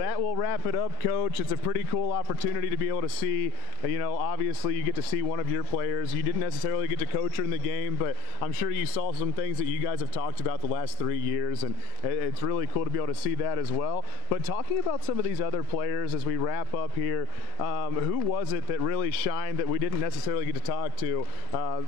That will wrap it up, Coach. It's a pretty cool opportunity to be able to see, obviously you get to see one of your players. You didn't necessarily get to coach her in the game, but I'm sure you saw some things that you guys have talked about the last 3 years, and it's really cool to be able to see that as well. But talking about some of these other players as we wrap up here, who was it that really shined that we didn't necessarily get to talk to?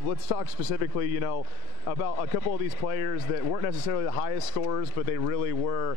Let's talk specifically, about a couple of these players that weren't necessarily the highest scorers, but they really were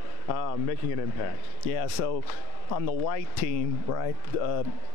making an impact. Yeah, so on the white team, right,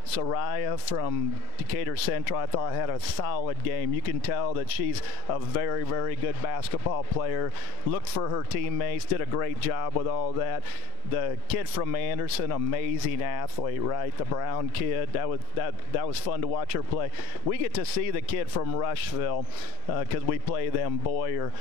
Soraya from Decatur Central, I thought had a solid game. You can tell that she's a very, very good basketball player. Looked for her teammates, did a great job with all that. The kid from Anderson, amazing athlete, right? The Brown kid, that was fun to watch her play. We get to see the kid from Rushville because we play them Boyer.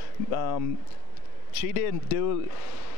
She didn't do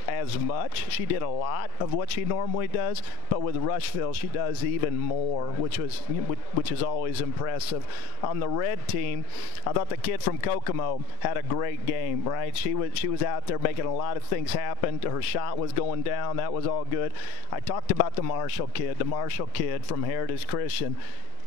as much. She did a lot of what she normally does, but with Rushville she does even more, which is always impressive. On the red team, I thought the kid from Kokomo had a great game, right? She was out there making a lot of things happen. Her shot was going down. That was all good. I talked about the Marshall kid. The Marshall kid from Heritage Christian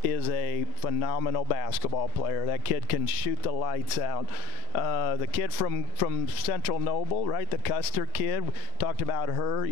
is a phenomenal basketball player. That kid can shoot the lights out. The kid from Central Noble, right, the Custer kid, we talked about her.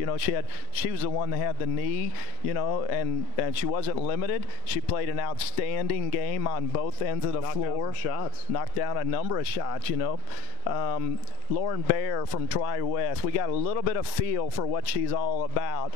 She was the one that had the knee, and she wasn't limited. She played an outstanding game on both ends of the floor. Knocked down a number of shots, Lauren Bear from Tri-West, we got a little bit of feel for what she's all about.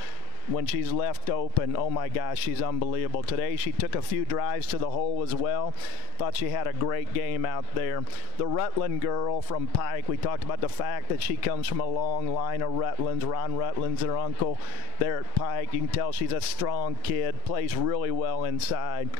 When she's left open, oh my gosh, she's unbelievable. Today she took a few drives to the hole as well. Thought she had a great game out there. The Rutland girl from Pike, we talked about the fact that she comes from a long line of Rutlands. Ron Rutland's her uncle there at Pike. You can tell she's a strong kid, plays really well inside.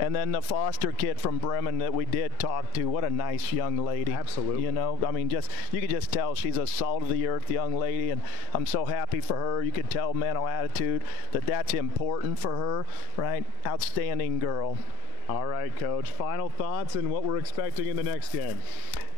And then the Foster kid from Bremen that we did talk to, what a nice young lady. Absolutely. You could just tell she's a salt of the earth young lady, and I'm so happy for her. You could tell mental attitude, that's important for her, right? Outstanding girl. All right, Coach. Final thoughts and what we're expecting in the next game.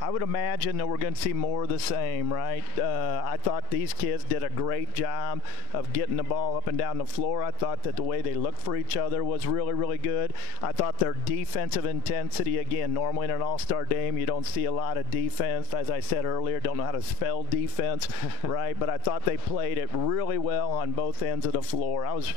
I would imagine that we're going to see more of the same, right? I thought these kids did a great job of getting the ball up and down the floor. I thought that the way they looked for each other was really, really good. I thought their defensive intensity, again, normally in an all-star game, you don't see a lot of defense. As I said earlier, don't know how to spell defense, right? But I thought they played it really well on both ends of the floor. I was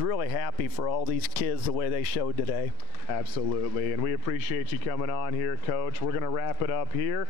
really happy for all these kids the way they showed today. Absolutely, and we appreciate you coming on here, Coach. We're going to wrap it up here.